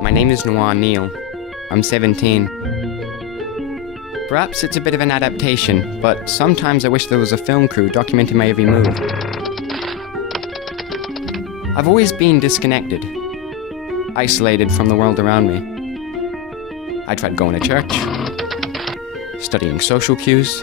My name is Noir Neil. I'm 17. Perhaps it's a bit of an adaptation, but sometimes I wish there was a film crew documenting my every move. I've always been disconnected, isolated from the world around me. I tried going to church, studying social cues,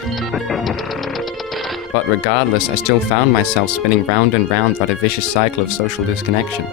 but regardless, I still found myself spinning round and round that a vicious cycle of social disconnection.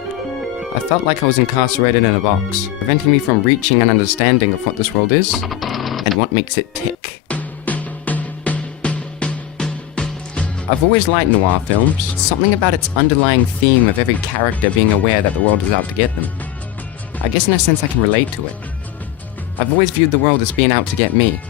I felt like I was incarcerated in a box, preventing me from reaching an understanding of what this world is and what makes it tick. I've always liked noir films, something about its underlying theme of every character being aware that the world is out to get them. I guess in a sense I can relate to it. I've always viewed the world as being out to get me.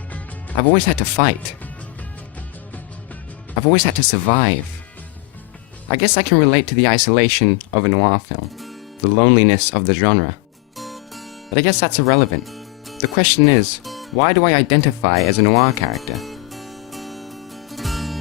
I've always had to fight. I've always had to survive. I guess I can relate to the isolation of a noir film, the loneliness of the genre. But I guess that's irrelevant. The question is, why do I identify as a noir character?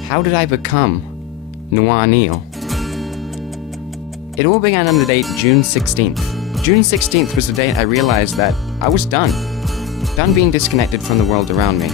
How did I become Noir Neil? It all began on the date June 16th. June 16th was the day I realized that I was done. Done being disconnected from the world around me.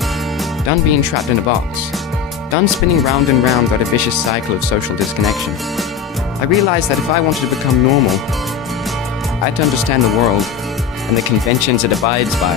Done being trapped in a box. Done spinning round and round that a vicious cycle of social disconnection. I realized that if I wanted to become normal, I had to understand the world and the conventions it abides by.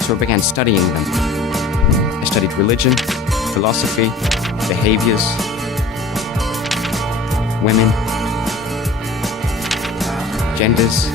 So I began studying them. I studied religion, philosophy, behaviors, women, genders.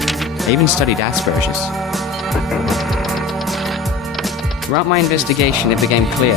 I even studied Asperges. Throughout my investigation, it became clear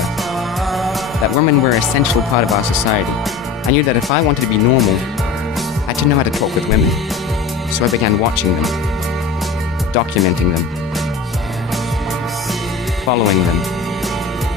that women were an essential part of our society. I knew that if I wanted to be normal, I had to know how to talk with women. So I began watching them, documenting them, following them.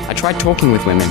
I tried talking with women,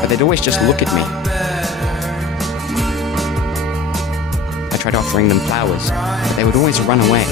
but they'd always just look at me. I tried offering them flowers, but they would always run away.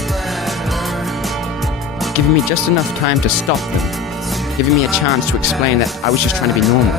Giving me just enough time to stop them, giving me a chance to explain that I was just trying to be normal.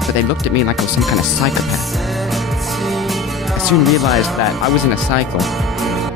But they looked at me like I was some kind of psychopath. I soon realized that I was in a cycle,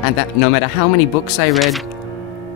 and that no matter how many books I read,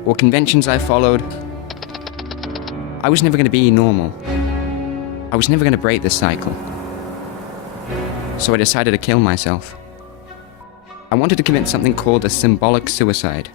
or conventions I followed, I was never going to be normal. I was never going to break this cycle. So I decided to kill myself. I wanted to commit something called a symbolic suicide.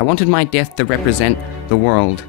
I wanted my death to represent the world,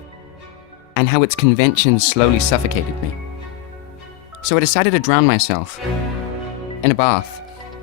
and how its conventions slowly suffocated me. So I decided to drown myself in a bath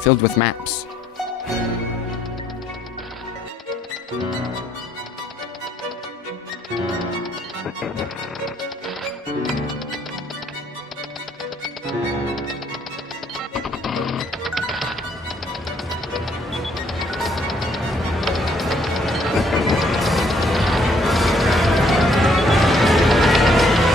filled with maps.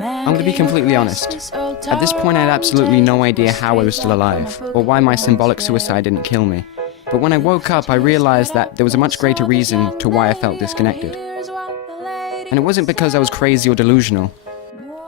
I'm going to be completely honest. At this point I had absolutely no idea how I was still alive, or why my symbolic suicide didn't kill me. But when I woke up I realized that there was a much greater reason to why I felt disconnected. And it wasn't because I was crazy or delusional.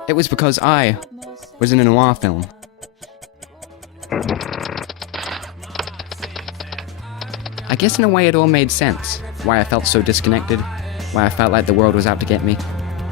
It was because I was in a noir film. I guess in a way it all made sense, why I felt so disconnected, why I felt like the world was out to get me.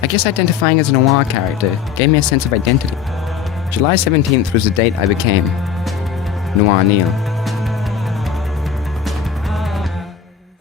I guess identifying as a noir character gave me a sense of identity. July 17th was the date I became Noir Neil.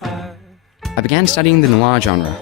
I began studying the noir genre,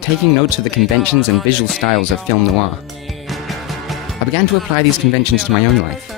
taking notes of the conventions and visual styles of film noir. I began to apply these conventions to my own life.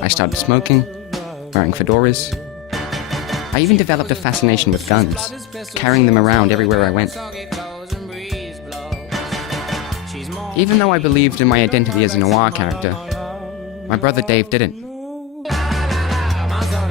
I started smoking, wearing fedoras. I even developed a fascination with guns, carrying them around everywhere I went. Even though I believed in my identity as a noir character, my brother Dave didn't.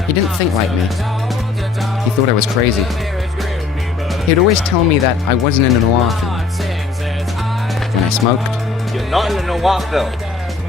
He didn't think like me. He thought I was crazy. He'd always tell me that I wasn't in a noir film. When I smoked. You're not in a noir film.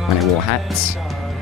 When I wore hats.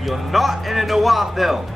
You're not in a noir film.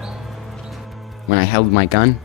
When I held my gun.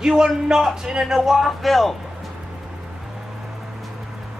You are not in a noir film.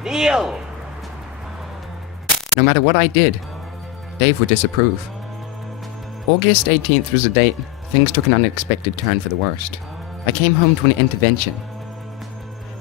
Kneel! No matter what I did, Dave would disapprove. August 18th was the date things took an unexpected turn for the worst. I came home to an intervention.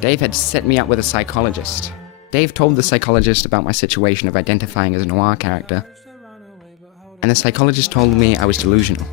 Dave had set me up with a psychologist. Dave told the psychologist about my situation of identifying as a noir character, and the psychologist told me I was delusional,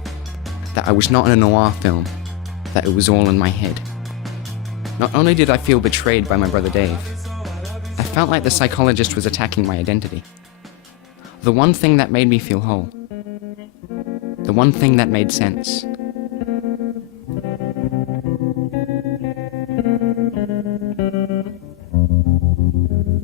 that I was not in a noir film, that it was all in my head. Not only did I feel betrayed by my brother Dave, I felt like the psychologist was attacking my identity. The one thing that made me feel whole. The one thing that made sense.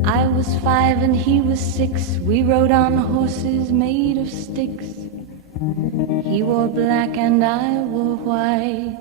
I was 5 and he was 6. We rode on horses made of sticks. He wore black and I wore white.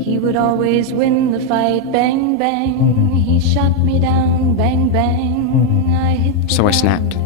He would always win the fight. Bang, bang. He shot me down. Bang, bang. I hit the So I snapped.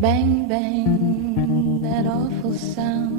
Bang, bang. That awful sound.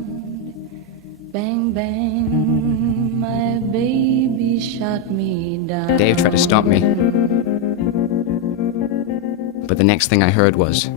Bang, bang. My baby shot me down. Dave tried to stop me, but the next thing I heard was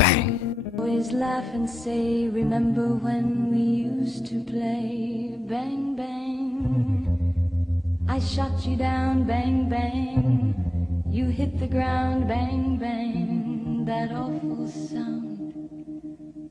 bang. Always laugh and say, remember when we used to play? Bang, bang. I shot you down. Bang, bang. You hit the ground. Bang, bang. That awful sound.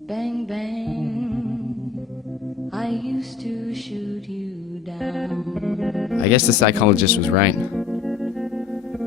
Bang, bang. I used to shoot you down. I guess the psychologist was right.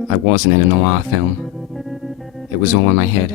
I wasn't in a noir film. It was all in my head.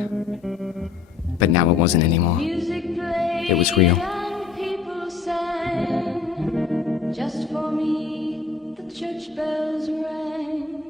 But now it wasn't anymore. Music played It was real. and people sang. Just for me, the church bells rang.